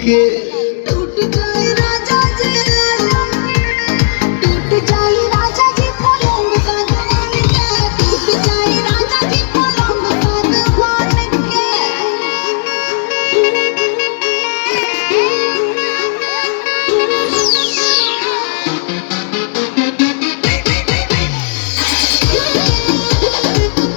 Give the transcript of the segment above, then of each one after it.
के। टूट जाए राजा जी, टूट जाए राजा जी पलंग सागवान के, टूट जाए राजा जी पलंग सागवान के।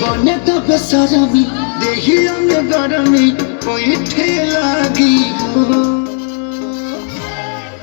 बने तो बेसरमी देहिया में गरमी पैठे लागी हो।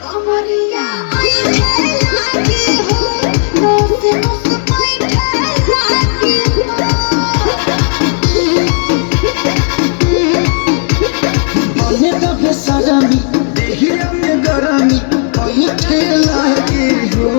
कमरिया आइठे लागी हो, नोस नोस पैठे लागी हो। बने तो बेसरमी देहिया में गरमी पैठे लागी हो।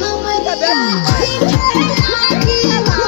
कमरिया आइठे लागी हो,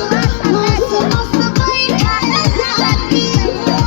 नोस नोस पैठे लागी हो।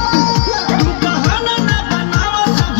बहाना ना बनाओ सब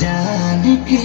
जान के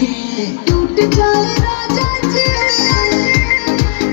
टूट जाए राजा जी,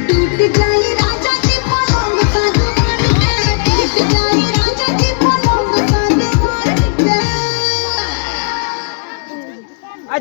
टूट जाए राजा जी पलंग सागवान के, टूट जाए राजा जी पलंग सागवान के।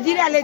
जीरा ले